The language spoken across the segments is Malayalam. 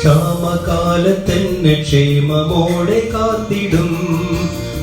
ക്ഷാമകാലത്തെന്നെ ക്ഷേമമോടെ കാത്തിടും.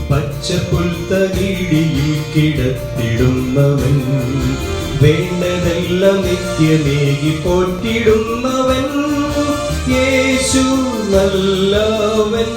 പച്ചപ്പുൽത്തകിടിയിൽ കിടത്തിടുന്നവൻ, വേണ്ടതെല്ലാം നിത്യമേകി പോറ്റിടുന്നവൻ. യേശു നല്ലവൻ,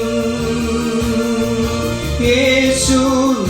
യേശു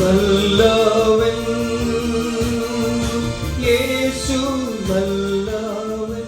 നല്ലവൻ, യേശു നല്ലവൻ.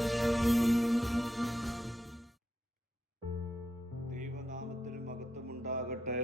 ദൈവനാമത്തിന് മഹത്വമുണ്ടാകട്ടെ.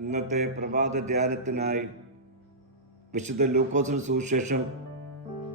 ഇന്നത്തെ പ്രഭാത ധ്യാനത്തിനായി വിശുദ്ധ ലൂക്കോസിന്റെ സുവിശേഷം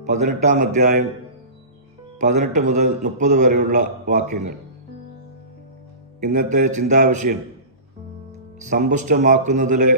18-ാം അധ്യായം 18 മുതൽ 30 വരെയുള്ള വാക്യങ്ങൾ. ഇന്നത്തെ ചിന്താവിഷയം സമ്പുഷ്ടമാക്കുന്നതിലെ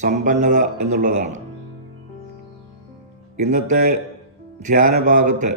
സമ്പന്നത എന്നുള്ളതാണ്. ഇന്നത്തെ ധ്യാനഭാഗത്ത്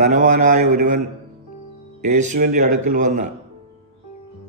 ധനവാനായ ഒരുവൻ യേശുവിൻ്റെ അടുക്കൽ വന്ന്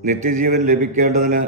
നിത്യജീവൻ ലഭിക്കേണ്ടതിന്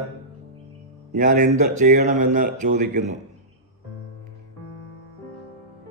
ഞാൻ എന്ത് ചെയ്യണമെന്ന് ചോദിക്കുന്നു.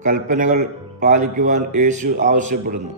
കൽപ്പനകൾ പാലിക്കുവാൻ യേശു ആവശ്യപ്പെടുന്നു.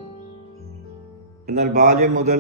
എന്നാൽ ബാല്യം മുതൽ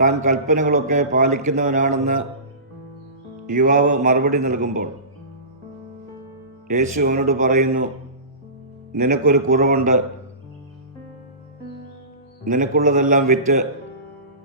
താൻ കൽപ്പനകളൊക്കെ പാലിക്കുന്നവനാണെന്ന് യുവാവ് മറുപടി നൽകുമ്പോൾ യേശു അവനോട് പറയുന്നു, നിനക്കൊരു കുറവുണ്ട്, നിനക്കുള്ളതെല്ലാം വിറ്റ്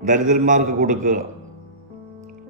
ദരിദ്രന്മാർക്ക് കൊടുക്കുക,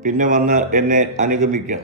പിന്നെ വന്ന് എന്നെ അനുഗമിക്കുക.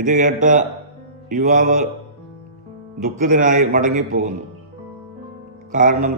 ഇത് കേട്ട യുവാവ് ദുഃഖിതനായി മടങ്ങിപ്പോകുന്നു. കാരണം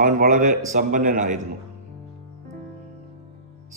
അവൻ വളരെ സമ്പന്നനായിരുന്നു.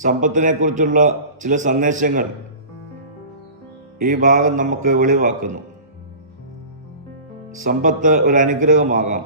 സമ്പത്തിനെക്കുറിച്ചുള്ള ചില സന്ദേശങ്ങൾ ഈ ഭാഗം നമുക്ക് വെളിവാക്കുന്നു. സമ്പത്ത് ഒരു അനുഗ്രഹമാകാം,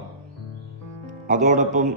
അതോടൊപ്പം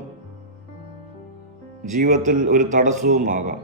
ജീവിതത്തിൽ ഒരു തടസ്സവുമാകാം.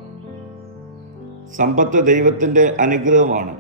സമ്പത്ത് ദൈവത്തിൻ്റെ അനുഗ്രഹമാണ്.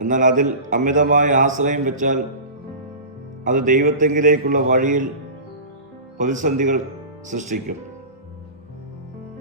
എന്നാൽ അതിൽ അമിതമായ ആശ്രയം വെച്ചാൽ അത് ദൈവത്തെങ്കിലേക്കുള്ള വഴിയിൽ പ്രതിസന്ധികൾ സൃഷ്ടിക്കും.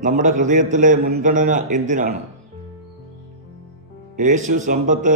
നമ്മുടെ ഹൃദയത്തിലെ മുൻഗണന എന്തിനാണ്? യേശു സമ്പത്ത്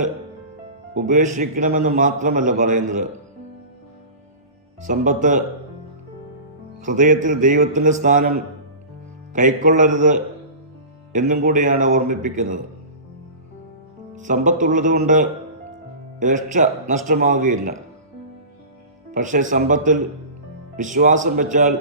ഉപേക്ഷിക്കണമെന്ന് മാത്രമല്ല പറയുന്നത്, സമ്പത്ത് ഹൃദയത്തിൽ ദൈവത്തിൻ്റെ സ്ഥാനം കൈക്കൊള്ളരുത് എന്നും കൂടിയാണ് ഓർമ്മിപ്പിക്കുന്നത്. സമ്പത്തുള്ളതുകൊണ്ട് രക്ഷ നഷ്ടമാവുകയില്ല. പക്ഷേ സമ്പത്തിൽ വിശ്വാസം വെച്ചാൽ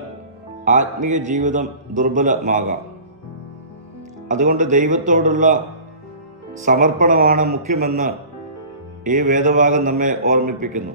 ആത്മീയ ജീവിതം ദുർബലമാകാം. അതുകൊണ്ട് ദൈവത്തോടുള്ള സമർപ്പണമാണ് മുഖ്യമെന്ന് ഈ വേദഭാഗം നമ്മെ ഓർമ്മിപ്പിക്കുന്നു.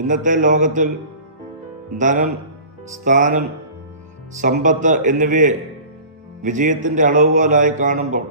ഇന്നത്തെ ലോകത്തിൽ ധനം, സ്ഥാനം, സമ്പത്ത് എന്നിവയെ വിജയത്തിൻ്റെ അളവുകോലായി കാണുമ്പോൾ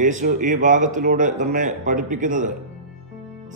യേശു ഈ ഭാഗത്തിലൂടെ നമ്മെ പഠിപ്പിക്കുന്നത്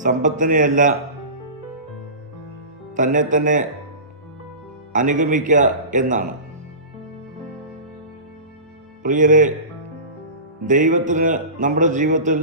സമ്പത്തിനെയല്ല, തന്നെ തന്നെ അനുഗമിക്കുക എന്നാണ്. പ്രിയരെ, ദൈവത്തിന് നമ്മുടെ ജീവിതത്തിൽ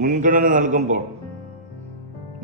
മുൻഗണന നൽകുമ്പോൾ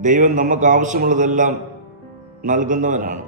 ദൈവം നമുക്ക് ആവശ്യമുള്ളതെല്ലാം നൽകുന്നവനാണ്.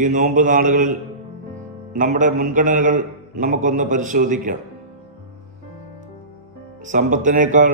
ഈ നോമ്പ് നാളുകളിൽ നമ്മുടെ മുൻഗണനകൾ നമുക്കൊന്ന് പരിശോധിക്കാം. സമ്പത്തിനേക്കാൾ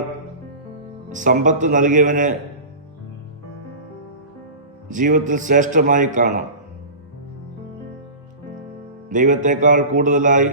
സമ്പത്ത് നൽകിയവനെ ജീവിതത്തിൽ ശ്രേഷ്ഠമായി കാണാം. ദൈവത്തെക്കാൾ കൂടുതലായി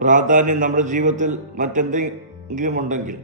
പ്രാധാന്യം നമ്മുടെ ജീവിതത്തിൽ മറ്റെന്തെങ്കിലും ഉണ്ടെങ്കിൽ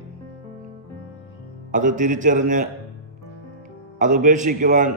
അത് തിരിച്ചറിഞ്ഞ് അത് ഉപേക്ഷിക്കുവാൻ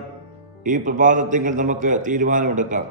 ഈ പ്രഭാതത്തിൽ നമുക്ക് തീരുമാനമെടുക്കാം.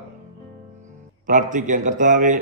പ്രാർത്ഥിക്കാം. കർത്താവേ,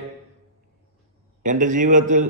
എൻ്റെ ജീവിതത്തിൽ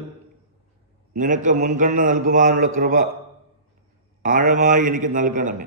നിനക്ക് മുൻഗണന നൽകുവാനുള്ള കൃപ ആഴമായി എനിക്ക് നൽകണമേ.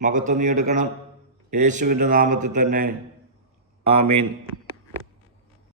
മഹത്വം നീ എടുക്കണം. യേശുവിൻ്റെ നാമത്തിൽ തന്നെ. ആമീൻ.